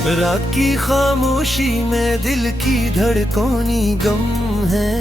रात की खामोशी में दिल की धड़कनी गम है।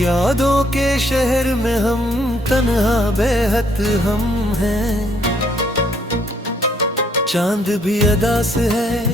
यादों के शहर में हम तन्हा बेहद हम हैं। चांद भी अदास है,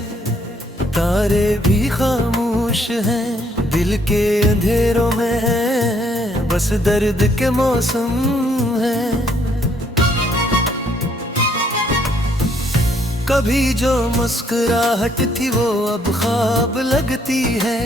तारे भी खामोश हैं। दिल के अंधेरों में है बस दर्द के मौसम है। कभी जो मुस्कुराहट थी वो अब ख्वाब लगती है।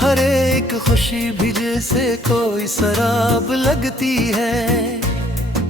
हर एक खुशी भी जैसे कोई शराब लगती है।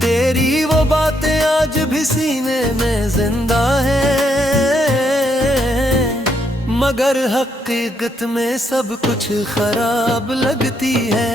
तेरी वो बातें आज भी सीने में जिंदा है, मगर हकीकत में सब कुछ खराब लगती है।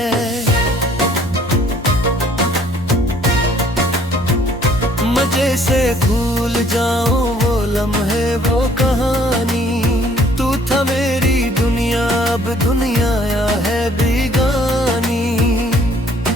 मजे से भूल जाऊं वो लम्हे वो कहानी। तू था मेरी दुनिया, अब दुनिया या है बेगानी।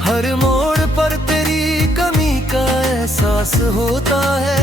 हर मोड़ पर तेरी कमी का एहसास होता है।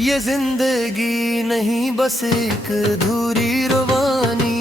ये जिंदगी नहीं बस एक अधूरी रवानी।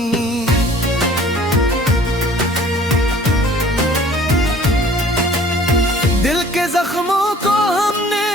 दिल के जख्मों को हमने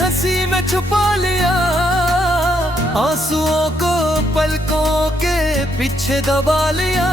हंसी में छुपा लिया। आंसुओं को पलकों के पीछे दबा लिया।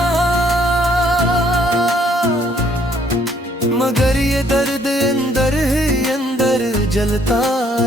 मगर ये दर्द अंदर ही अंदर जलता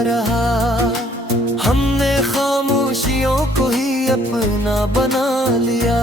रहा। हमने खामोशियों को ही अपना बना लिया।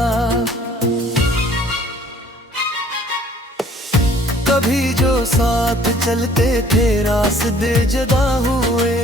कभी जो साथ चलते थे रास्ते जुदा हुए।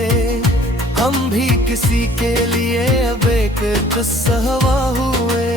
हम भी किसी के लिए अब एक किस्सा हवा हुए।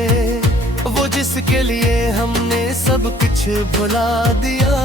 वो जिसके लिए हमने सब कुछ भुला दिया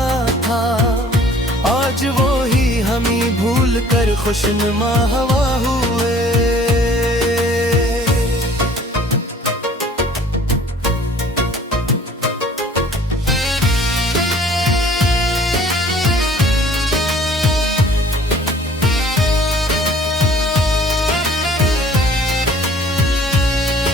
था, आज वो ही हमी भूल कर खुशनुमा हवा हुए।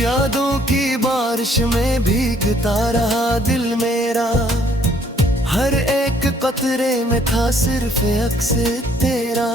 यादों की बारिश में भीगता रहा दिल मेरा। हर एक कतरे में था सिर्फ अक्स तेरा।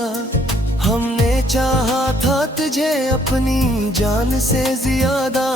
हमने चाहा था तुझे अपनी जान से ज्यादा,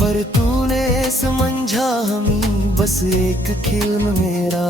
पर तूने समझा हमें बस एक खिलम मेरा।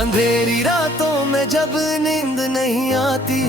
अंधेरी रातों में जब नींद नहीं आती,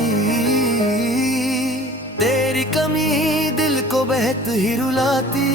तेरी कमी दिल को बेहद ही रुलाती।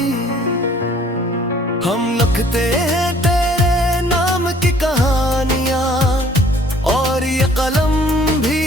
हम लिखते हैं तेरे नाम की कहानियां, और ये कलम भी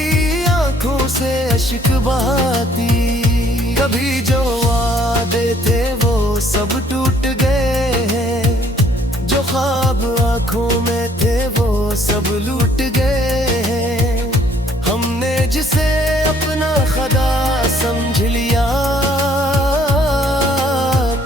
आंखों से अश्क बहाती। कभी जो वादे थे वो सब टूट गए हैं। जो ख्वाब आंखों में थे वो सब लूट गए हैं। हमने जिसे अपना खुदा समझ लिया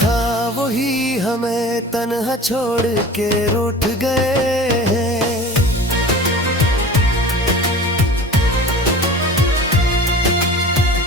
था, वही हमें तन्हा छोड़ के रूठ गए हैं।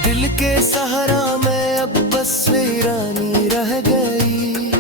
दिल के सहारा में अब बस वीरानी रह गई।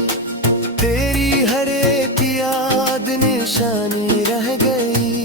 तेरी हर एक याद निशानी रह गई।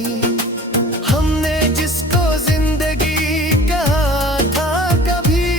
हमने जिसको जिंदगी कहा था कभी,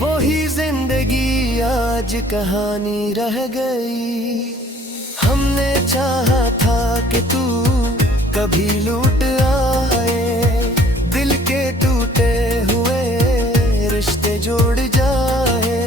वही जिंदगी आज कहानी रह गई। हमने चाहा था कि तू कभी लौट आए, दिल के टूटे हुए रिश्ते जोड़ जाए।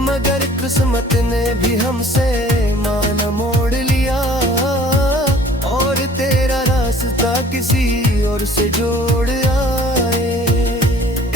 मगर किस्मत ने भी हमसे माना मोड़ लिया, और तेरा रास्ता किसी और से जोड़ आए।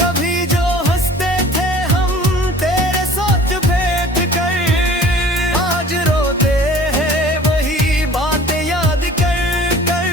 कभी जो हंसते थे हम तेरे सोच बैठ कर, आज रोते हैं वही बातें याद कर कर।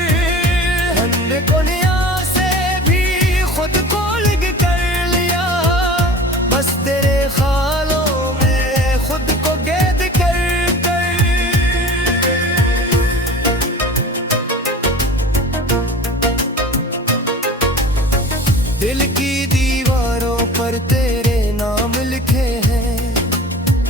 हमने कोनिया से भी खुद को लिग कर लिया, बस तेरे ख्यालों में खुद को कैद कर कर।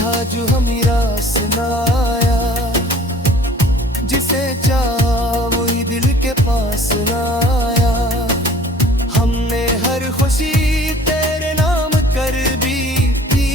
था जो हमी रास न आया, जिसे चाहा वही दिल के पास न आया। हमने हर खुशी तेरे नाम कर दी थी,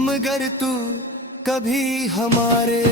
मगर तू कभी हमारे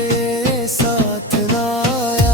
साथ न आया।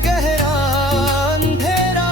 गहरा अंधेरा,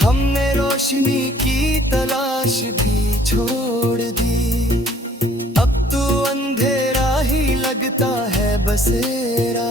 हमने रोशनी की तलाश भी छोड़ दी। अब तो अंधेरा ही लगता है बसेरा।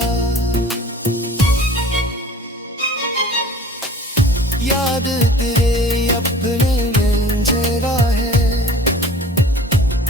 याद तेरे अपने में जरा है,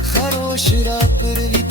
खरोश रात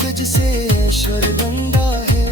तुझसे शर्मिंदा है।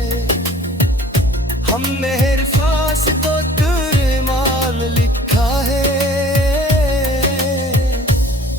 हमने हर फास तो तेरे माल लिखा है,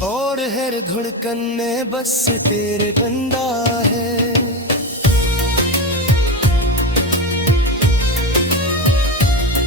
और हर धड़कन में बस तेरे बंदा है।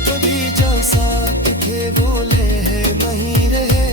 कभी जो साथ थे बोले है नहीं रहे,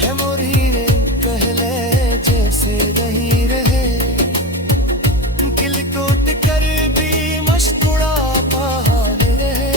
है मोरी ने पहले जैसे नहीं रहे। किलकोट कर भी मशकुड़ा पहाड़ है,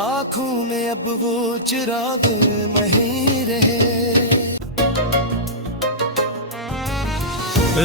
आँखों में अब वो चिराग नहीं रहे।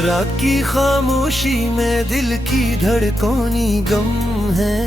रात की खामोशी में दिल की धड़कनी गम है,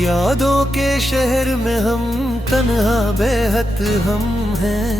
यादों के शहर में हम तन्हा बेहद हम हैं।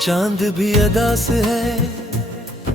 चांद भी अदास है,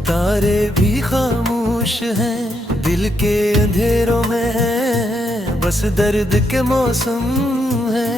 तारे भी खामोश हैं, दिल के अंधेरों में है बस दर्द के मौसम है।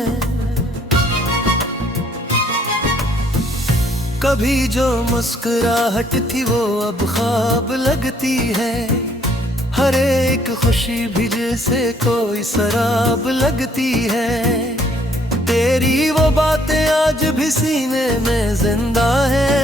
कभी जो मुस्कुराहट थी वो अब ख्वाब लगती है, हर एक खुशी भी जैसे कोई शराब लगती है। तेरी वो बातें आज भी सीने में जिंदा है,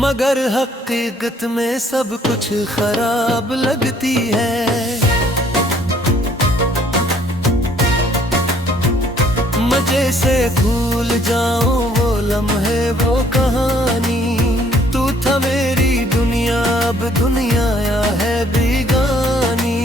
मगर हकीकत में सब कुछ खराब लगती है। मजे से भूल जाऊं वो लम्हे वो कहानी, तू था मेरी दुनिया अब दुनिया या है बेगानी।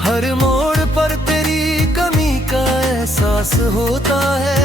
हर मोड़ पर तेरी कमी का एहसास होता है,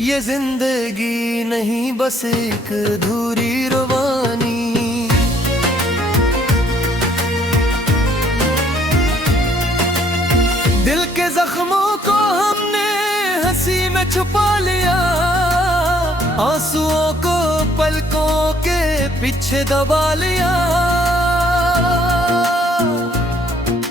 ये जिंदगी नहीं बस एक अधूरी रवानी। दिल के जख्मों को हमने हंसी में छुपा लिया, आंसुओं को पलकों के पीछे दबा लिया।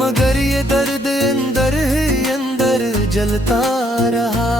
मगर ये दर्द अंदर ही अंदर जलता रहा,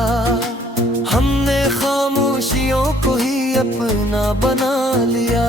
हमने खामोशियों को ही अपना बना लिया।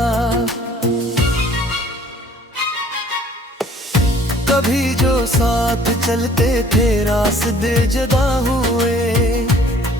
कभी जो साथ चलते थे रास्ते जुदा हुए,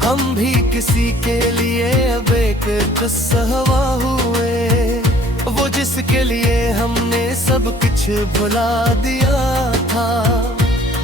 हम भी किसी के लिए अब एक किस्सा हवा हुए। वो जिसके लिए हमने सब कुछ भुला दिया था,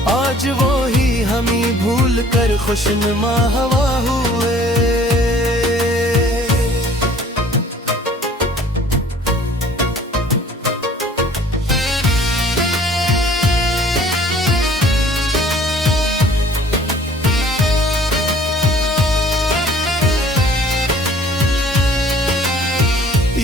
आज वो ही हमें भूल कर खुशनुमा हवा हुए।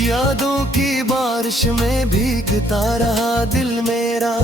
यादों की बारिश में भीगता रहा दिल मेरा,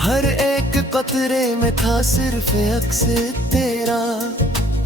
हर एक कतरे में था सिर्फ अक्स तेरा।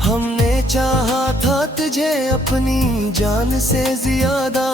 हमने चाहा था तुझे अपनी जान से ज्यादा,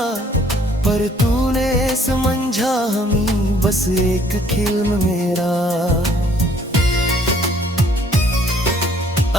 पर तूने समझा हमें बस एक खिलम मेरा।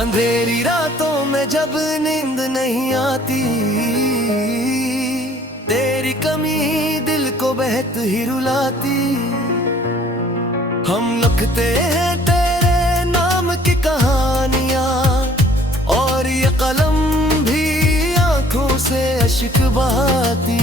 अंधेरी रातों में जब नींद नहीं आती, तेरी कमी दिल को बहत ही रुलाती। हम लिखते हैं तेरे नाम की कहानियां, और ये कलम भी आंखों से अश्क बहाती।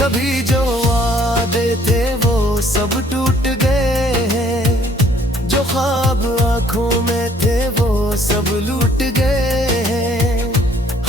कभी जो वादे थे वो सब टूट गए हैं, जो ख्वाब आंखों में थे वो सब लूट गए हैं।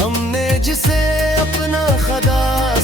हमने जिसे अपना खुदा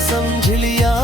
समझ लिया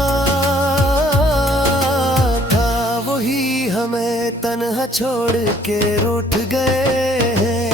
था, वही हमें तन्हा छोड़ के रूठ गए हैं।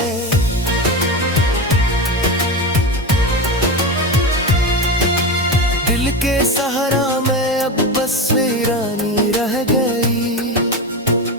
दिल के सहारा में अब बस वीरानी रह गई,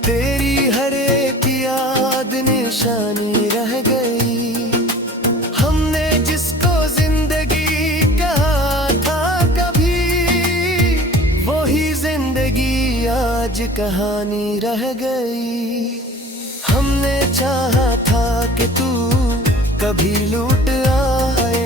तेरी हर एक याद निशानी रह गई। हमने जिसको जिंदगी कहा था कभी, वही जिंदगी आज कहानी रह गई। हमने चाहा था कि तू कभी लौट आए,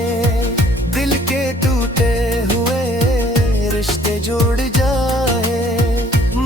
दिल के टूटे हुए रिश्ते जोड़ जाए,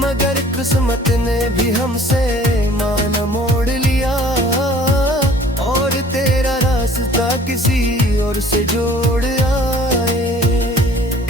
मगर किस्मत ने भी हमसे माना मोड़ लिया, और तेरा रास्ता किसी और से जोड़ आए।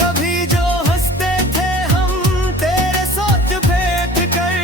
कभी जो हंसते थे हम तेरे सोच बैठ कर,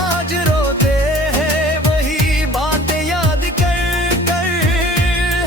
आज रोते हैं वही बातें याद कर कर।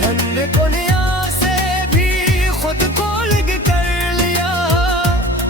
हमने कोनिया से भी खुद को अलग कर लिया,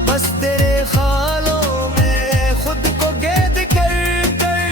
बस तेरे ख्यालों में खुद को कैद कर कर।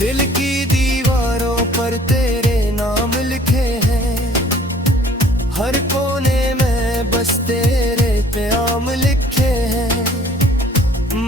दिल की दीवारों पर तेरे नाम लिखे हैं, हर कोने में बस तेरे प्याम लिखे हैं,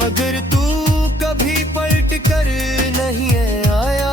मगर तू कभी पलट कर नहीं आया।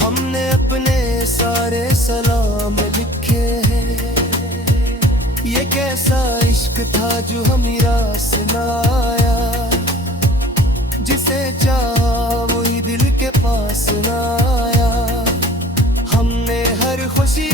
हमने अपने सारे सलाम लिखे हैं, ये कैसा इश्क था जो हमें रास न आया, जिसे चाहा वही दिल के पास न आया। हमने हर खुशी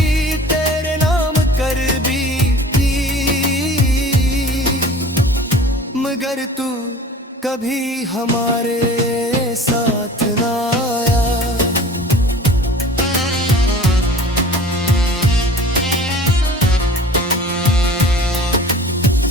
तेरे नाम कर दी थी, मगर तू कभी हमारे साथ न आया।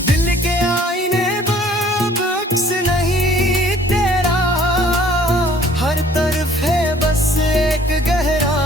दिल के आईने में अक्स नहीं तेरा, हर तरफ है बस एक गहरा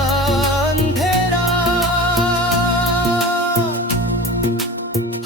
अंधेरा।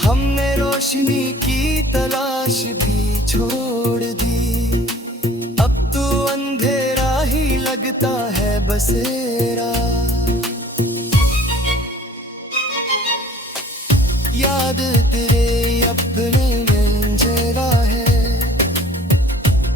हमने रोशनी की तलाश भी छोड़ दी, अब तो अंधेरा ही लगता है बसेरा। याद तेरे अपने में जरा है,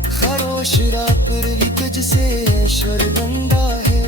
खरोश रापर भी तुझसे शर्मिंदा है।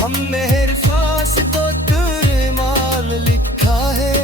हमने हर फास तो तेरे माल लिखा है,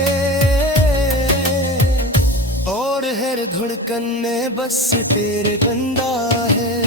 और हर धड़कन में बस तेरे बंदा है।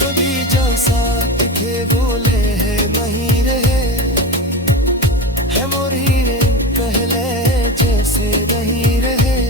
कभी जो साथ थे बोले है वहीं रहे, है मोर हीरे पहले जैसे नहीं रहे।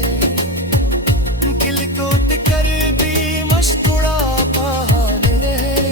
किलकोट कर भी मशकुड़ा पहाड़ रहे,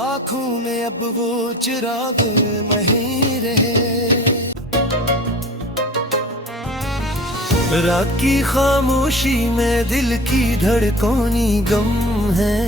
आँखों में अब वो चिराग नहीं रहे। रात की खामोशी में दिल की धड़कनी गम है,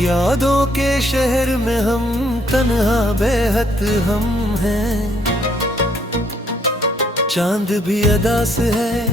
यादों के शहर में हम तन्हा बेहद हम हैं। चांद भी अदास है,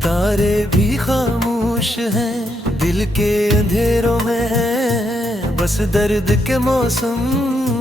तारे भी खामोश हैं, दिल के अंधेरों में है बस दर्द के मौसम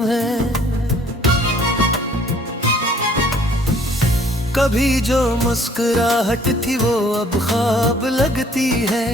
है। कभी जो मुस्कुराहट थी वो अब ख्वाब लगती है,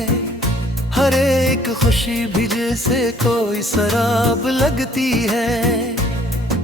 हर एक खुशी भी जैसे कोई शराब लगती है।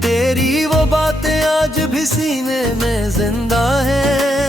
तेरी वो बातें आज भी सीने में जिंदा है,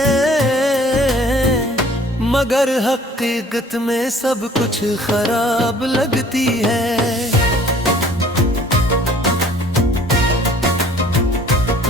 मगर हकीकत में सब कुछ खराब लगती है।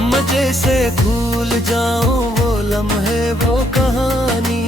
मजे से भूल जाऊं वो लम्हे वो कहानी,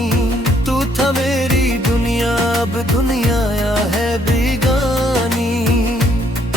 तू था मेरी दुनिया अब दुनिया या है बेगानी।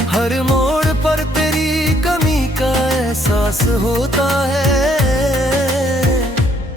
हर मोड़ पर तेरी कमी का एहसास होता है।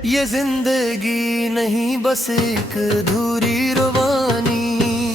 ये जिंदगी नहीं बस एक अधूरी रवानी।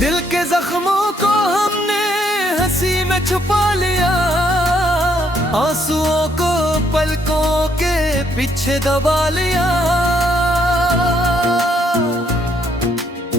दिल के जख्मों को हमने हंसी में छुपा लिया, आंसुओं को पलकों के पीछे दबा लिया।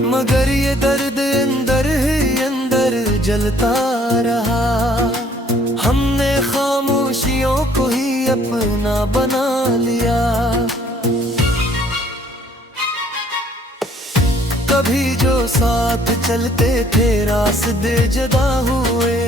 मगर ये दर्द अंदर ही अंदर जलता रहा। हमने खामोशियों को ही अपना बना लिया। कभी जो साथ चलते थे रास्ते जुदा हुए,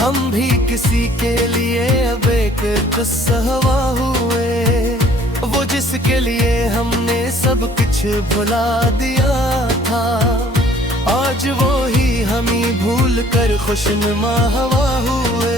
हम भी किसी के लिए अब एक किस्सा हुआ हुए। वो जिसके लिए हमने सब कुछ भुला दिया था, आज वो ही हमी भूल कर खुशनुमा हवा हुए।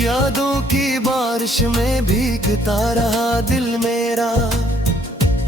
यादों की बारिश में भीगता रहा दिल मेरा।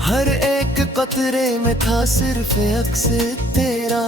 हर एक कतरे में था सिर्फ अक्स तेरा।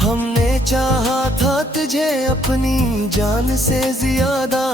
हमने चाहा था तुझे अपनी जान से ज्यादा,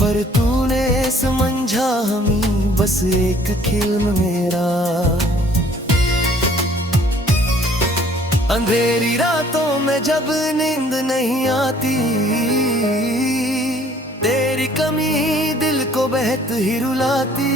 पर तूने समझा हमें बस एक खिलम मेरा। अंधेरी रातों में जब नींद नहीं आती, तेरी कमी दिल को बेहद ही रुलाती।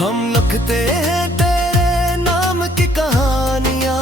हम लिखते हैं तेरे नाम की कहानियां,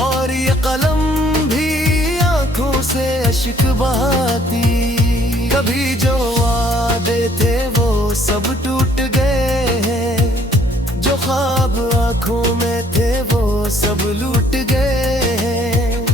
और ये कलम भी आंखों से अश्क बहाती। कभी जो वादे थे वो सब टूट गए हैं, जो ख्वाब आंखों में थे वो सब लूट गए हैं।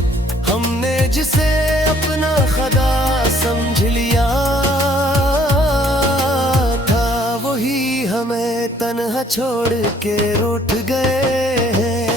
हमने जिसे अपना खुदा समझ लिया था, वही हमें तन्हा छोड़ के रूठ गए हैं।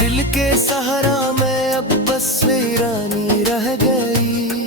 दिल के सहारा में अब बस वीरानी रह गई।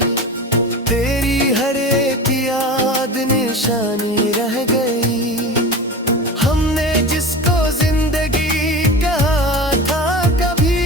तेरी हर एक याद निशानी रह गई। हमने जिसको जिंदगी कहा था कभी,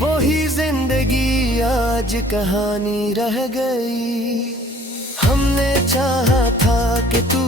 वही जिंदगी आज कहानी रह गई। हमने चाहा था कि तू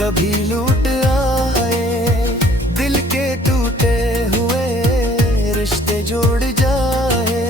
कभी लौट आए, दिल के टूटे हुए रिश्ते जोड़ जाए।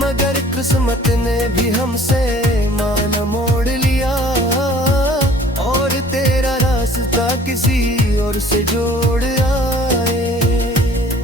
मगर किस्मत ने भी हमसे माना मोड़ लिया, और तेरा रास्ता किसी और से जोड़ आए।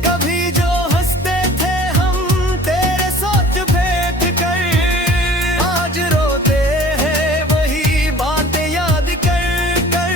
कभी जो हंसते थे हम तेरे सोच भेंट कर, आज रोते हैं वही बातें याद कर कर।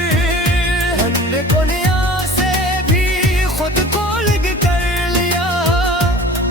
हमने कोनिया से भी खुद को लिग कर लिया,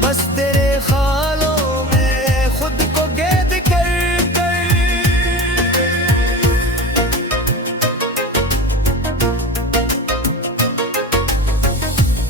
बस तेरे ख्यालों में खुद को कैद कर कर।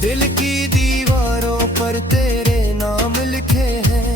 दिल की दीवारों पर तेरे नाम लिखे हैं,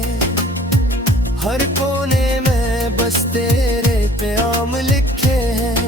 हर कोने में बस तेरे प्याम लिखे हैं।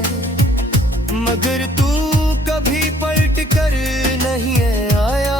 मगर तू कभी पलट कर नहीं आया।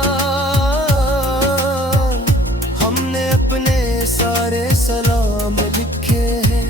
हमने अपने सारे सलाम लिखे हैं।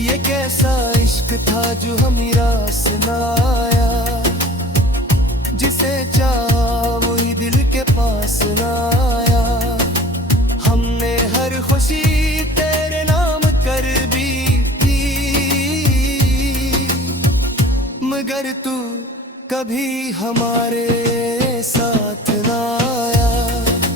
ये कैसा इश्क था जो हमें रास न आया, जिसे चाहा वही दिल के पास न आया। हमने हर खुशी तेरे नाम कर दी थी, मगर तू कभी हमारे साथ ना आया।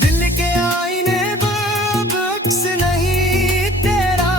दिल के आईने में अक्स नहीं तेरा,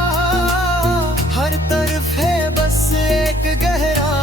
हर तरफ है बस एक गहरा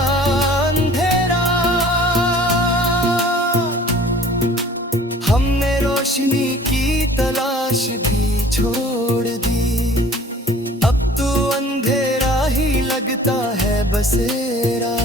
अंधेरा। हमने रोशनी की तलाश भी छोड़ दी, अब तो अंधेरा ही लगता है बसेरा।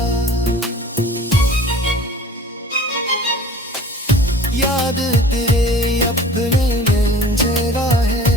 याद तेरे अपने में जरा है,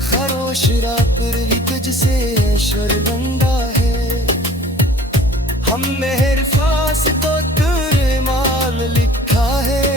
खरोश रात तुझसे शर्मिंदा है। हमने हर फास तो तेरे माल लिखा है,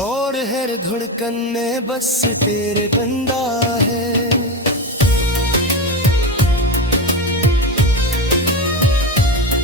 और हर धड़कन में बस तेरे बंदा है।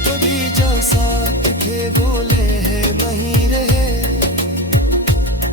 कभी जो साथ थे बोले है नहीं रहे,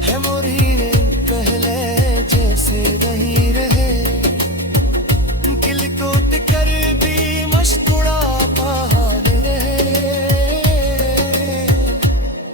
है मोरी पहले जैसे नहीं रहे। किल को कर भी मशकुड़ा पहाड़ रहे,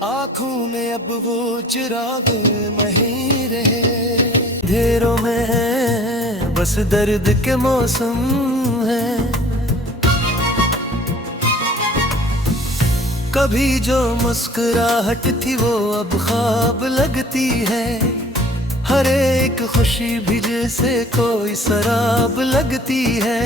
आँखों में अब वो चिराग नहीं रहे। अंधेरों में है बस दर्द के मौसम है, कभी जो मुस्कुराहट थी वो अब ख्वाब लगती है। हर एक खुशी भी जैसे कोई शराब लगती है।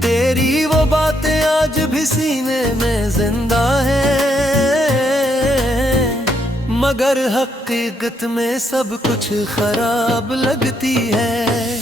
तेरी वो बातें आज भी सीने में जिंदा है, मगर हकीकत में सब कुछ खराब लगती है।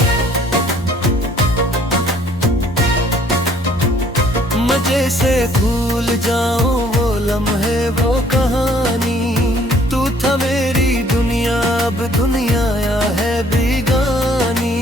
मजे से भूल जाऊं वो लम्हे वो कहानी, तू था मेरी दुनिया अब दुनिया या है बेगानी।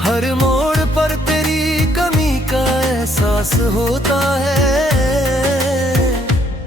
हर मोड़ पर तेरी कमी का एहसास होता है,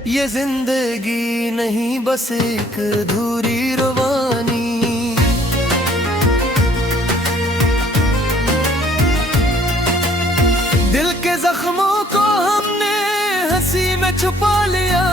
ये जिंदगी नहीं बस एक अधूरी रवानी। दिल के जख्मों को हमने हंसी में छुपा लिया,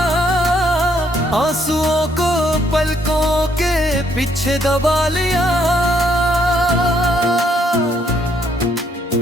आंसुओं को पलकों के पीछे दबा लिया।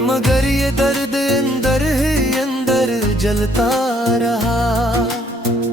मगर ये दर्द अंदर ही अंदर जलता रहा,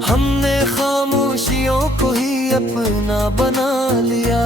हमने खामोशियों को ही अपना बना लिया।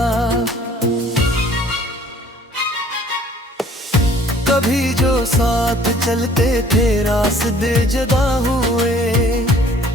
कभी जो साथ चलते थे रास्ते जुदा हुए,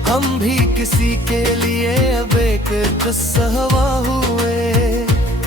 हम भी किसी के लिए अब एक किस्सा हवा हुए।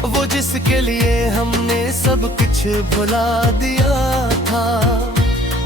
वो जिसके लिए हमने सब कुछ भुला दिया था,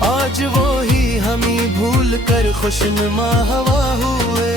आज वो ही हमें भूल कर खुशनुमा हवा हुए।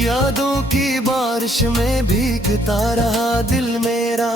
यादों की बारिश में भीगता रहा दिल मेरा,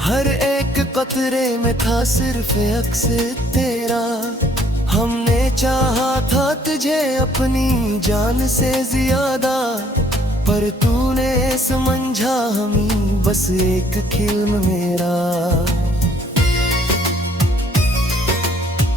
हर एक कतरे में था सिर्फ अक्स तेरा। हमने चाहा था तुझे अपनी जान से ज्यादा, पर तूने समझा हमें बस एक खिलम मेरा।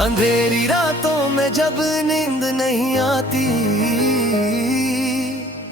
अंधेरी रातों में जब नींद नहीं आती,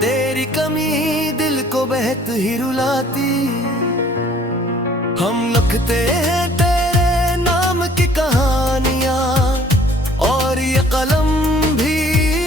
तेरी कमी दिल को बेहद ही रुलाती। हम लिखते हैं तेरे नाम की कहानियां, और ये कलम भी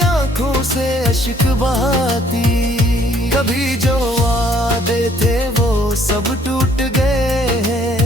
आंखों से अश्क बहाती। कभी जो वादे थे वो सब टूट गए हैं,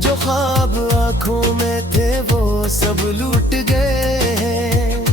जो ख्वाब आंखों में थे वो सब लूट गए हैं।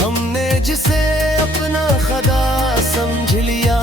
हमने जिसे अपना खुदा समझ लिया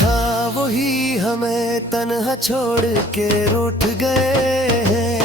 था, वही हमें तन्हा छोड़ के रूठ गए हैं।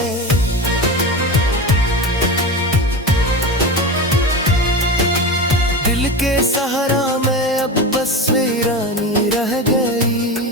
दिल के सहारा तस्वीरानी रह गई,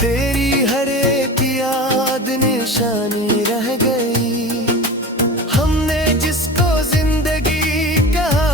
तेरी हर एक याद निशानी रह गई। हमने जिसको जिंदगी कहा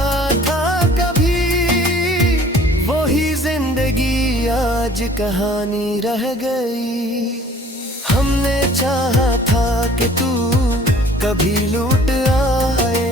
था कभी, वही जिंदगी आज कहानी रह गई। हमने चाहा था कि तू कभी लौट आए,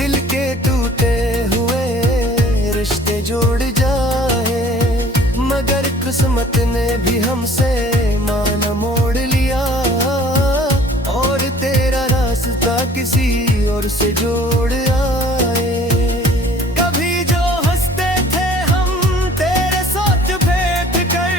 दिल के टूटे हुए रिश्ते जोड़ जाए, मगर किस्मत ने भी हमसे मान मोड़ लिया, और तेरा रास्ता किसी और से जोड़ आए। कभी जो हंसते थे हम तेरे सोच फेंक कर,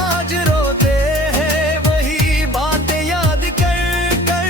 आज रोते हैं वही बातें याद कर कर।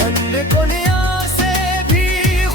ठंड कोनिया से भी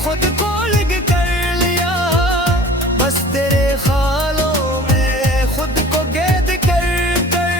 खुद को लिग कर लिया, बस तेरे ख्यालों में खुद को कैद कर कर।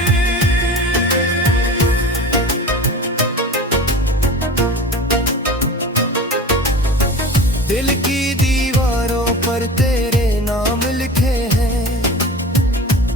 दिल की दीवारों पर तेरे नाम लिखे हैं,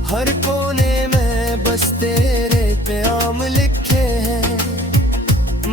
हर कोने में बस तेरे प्याम लिखे हैं,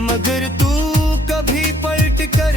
मगर तू कभी पलट कर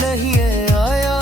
नहीं आया।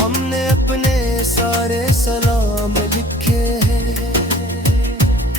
हमने अपने सारे सलाम लिखे हैं,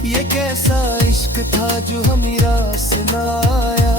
ये कैसा इश्क था जो हमें रास न आया,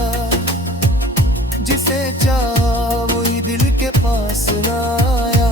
जिसे चाहा वही दिल के पास न आया।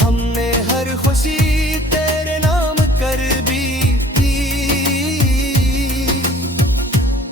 हमने हर खुशी तेरे नाम कर दी थी,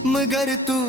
मगर तू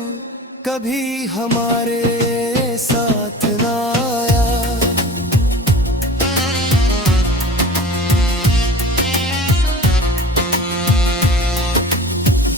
कभी हमारे साथ न आया।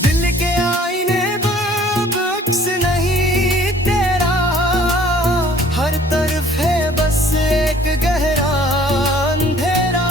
दिल के आईने पर अक्स नहीं तेरा, हर तरफ है बस एक गहरा अंधेरा।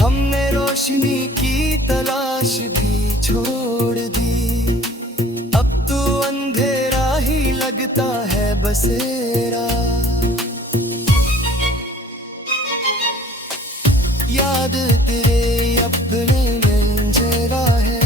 हमने रोशनी की तलाश भी छोड़ दी, अब तो अंधेरा ही लगता है बसेरा। याद तेरे अपने मंजरा है,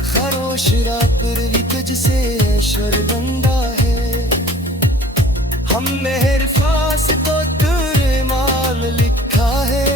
खरोश रात भी तुझसे शर्मिंदा है। हमने हर फास तो तेरे माल लिखा है,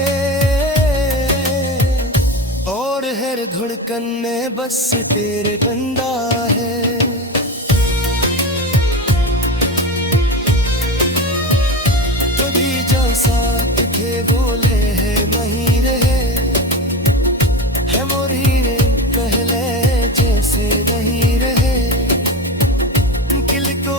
और हर धड़कन में बस तेरे बन